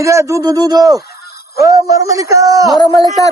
ইরে দুধ দুধ ও মরমালিকা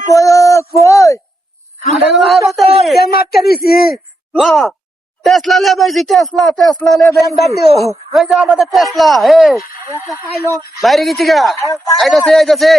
কই কে মাত করিছি টেসলা লে বইছি টেসলা লে দেন দাদিও ওই যে আমাদের টেসলা বাইরে গেছি গা আইতাছে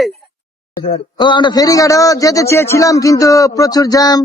ও আমরা ফেরিঘাটে যেতে চেয়েছিলাম কিন্তু প্রচুর জ্যাম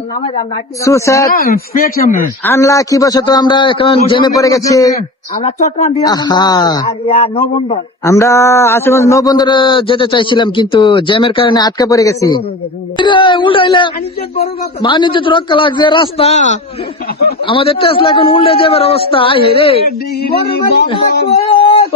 সুসাইড আনলা কি বসত আমরা এখন জ্যামে পড়ে গেছি। আমরা আশেপাশে নৌবন্দরে যেতে চাইছিলাম কিন্তু জ্যামের কারণে আটকা পড়ে গেছি। উল্টাইলে বাণিজ্য রক্ষা লাগছে রাস্তা আমাদের টেসলা এখন উল্টে যাবার অবস্থা রে।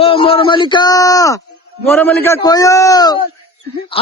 ও মরমালিকা কই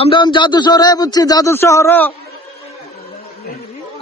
আমরা জাদুর শহরে বুঝছি জাদুর শহর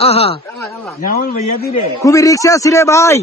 আহা খুবই রিক্সা আছি রে ভাই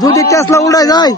দুদিক টেসলা উল্টাই যায়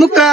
মুক্কা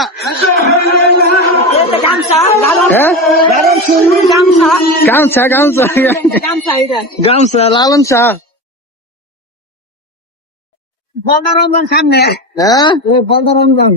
গামছা লালন শাহ বলদা রমজান সামনে বলদা রমজান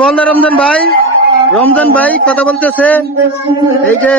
বলদা রমজান ভাই কথা বলতেছে এই যে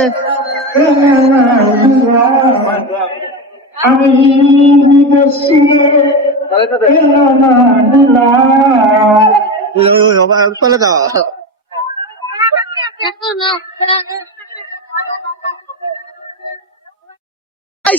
চলে যাও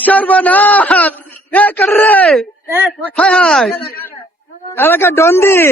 সর্বনাশ হায় এলাকা ডন্দি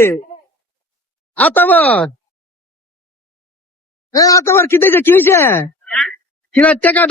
আতাবার কি দিয়েছে কি হয়েছে কি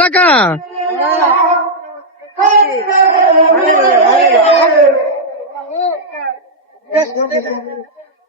টাকা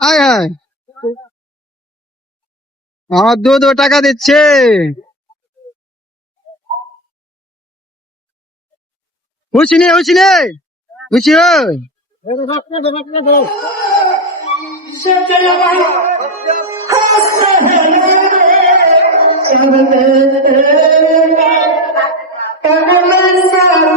আয় হায় আমার দুধ টাকা দিচ্ছে বুঝছি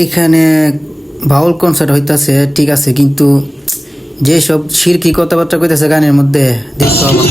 এইখানে বাউল কনসার্ট হইতাছে ঠিক আছে কিন্তু যেসব শিরকি কথাবার্তা কইতাছে গানের মধ্যে দেখতে হবে।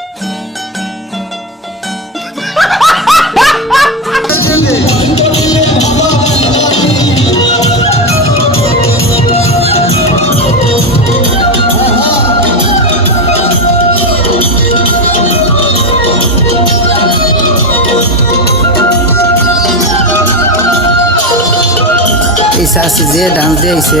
এই চাষি যে ডান্স দিয়েছে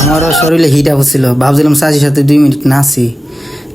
আমারও শরীরে হিট আপ হচ্ছিল ভাবছিলাম চাষির সাথে 2 মিনিট নাচি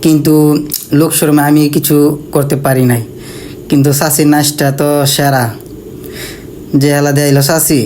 কিন্তু লোক শরমে আমি কিছু করতে পারি নাই কিন্তু চাষির নাচটা তো সেরা যে হেলা দেয়াইল চাষি।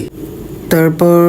তারপর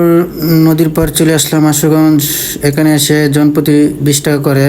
নদীর পার চলে আসলাম আশুগঞ্জ। এখানে এসে জনপ্রতি 20 টাকা করে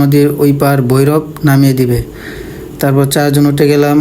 নদীর ওই পার ভৈরব নামিয়ে দিবে। তারপর 4 জন উঠে গেলাম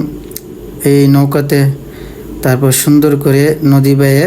এই নৌকাতে। তারপর সুন্দর করে নদী বেয়ে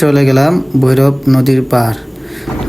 চলে গেলাম ভৈরব নদীর পার।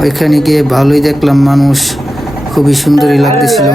ওইখানে গিয়ে ভালোই দেখলাম মানুষ খুবই সুন্দরই লাগতেছিল।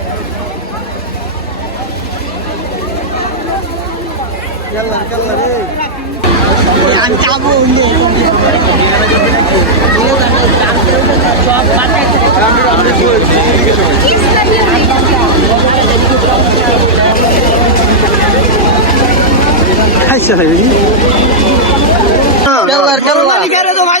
ভাই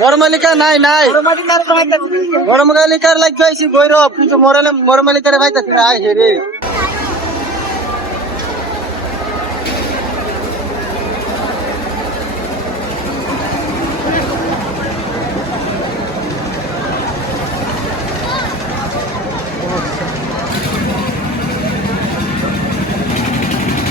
মরমালিকা নাই নাই মরমালিকার লাগবে আইছি গৈরব কিন্তু মরমালিকার ভাইতাছি না আইছে রে।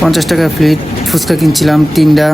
৳50 প্লেট ফুচকা কিনছিলাম 3টা,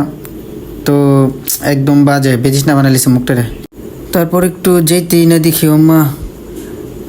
তো একদম বাজে বেজিস না বানালিছে মুখটারে। তারপর একটু যেতেই না দেখি ওম্মা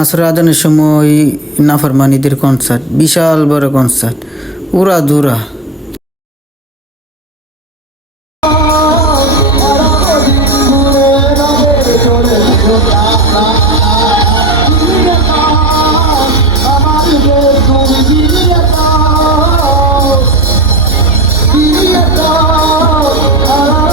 আসর আজানের সময় নাফরমানিদের কনসার্ট, বিশাল বড় কনসার্ট, উড়া দুরা।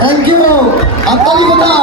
Thank you. আপনারই কোথায়?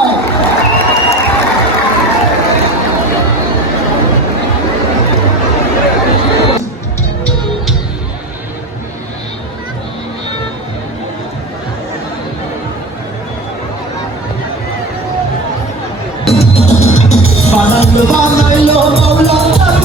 বানাইলো বানাইলো মাওলা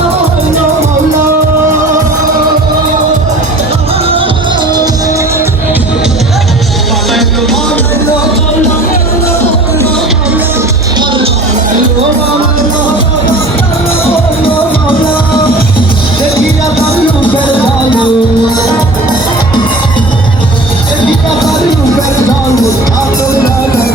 বানাইলো মাওলা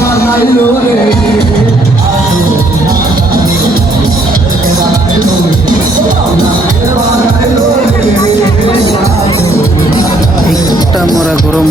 বানাইলো বানাইলো একটা মরা গরম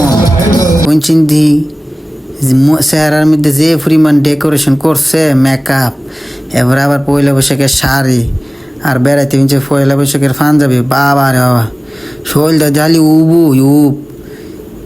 পঞ্চিন্দি চেহারার মধ্যে যে পরিমাণ ডেকোরেশন করছে, মেকআপ, এবার আবার পয়লা বৈশাখের শাড়ি আর বেড়াইতে মিনছে পয়লা বৈশাখের পাঞ্জাবি, বাবা রে বাবা, শরীরটা জালি উবু উব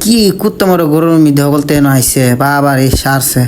কি কুত্তা মরা গরমের মধ্যে সকল তেন আইসে, বাবা রে সারছে।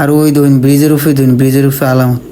আর ওই দিন ব্রিজের উপরে আলামত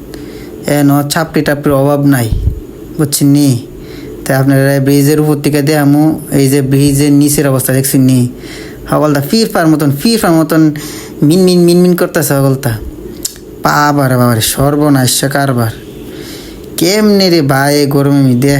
এন ছাপড়ি টাপড়ির অভাব নাই, বুঝছেন নি? তাই আপনারা ব্রিজের উপর থেকে দেখামু, এই যে ব্রিজের নিচের অবস্থা দেখছেন নি, সকলটা ফিরফার মতন মিনমিন করতেছে সকলটা। বাবারে বাবারে সর্বনাশ কারবার, কেমনে রে ভাই গরমে মিদে।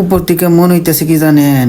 উপর থেকে মনে হইতেছে কি জানেন,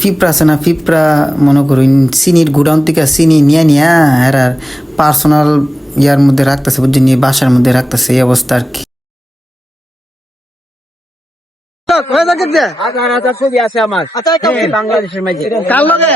পিঁপড়া আছে না, পিঁপড়া মনে করুন চিনির গুডাউন থেকে চিনি নিয়া এরার পার্সোনাল ইয়ার মধ্যে রাখতেছে, বুঝছেন নি, বাসার মধ্যে রাখতেছে, এই অবস্থা আর কি। বাংলাদেশের মাঝে কার লগে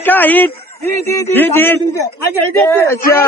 কাহিত আচ্ছা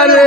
আরে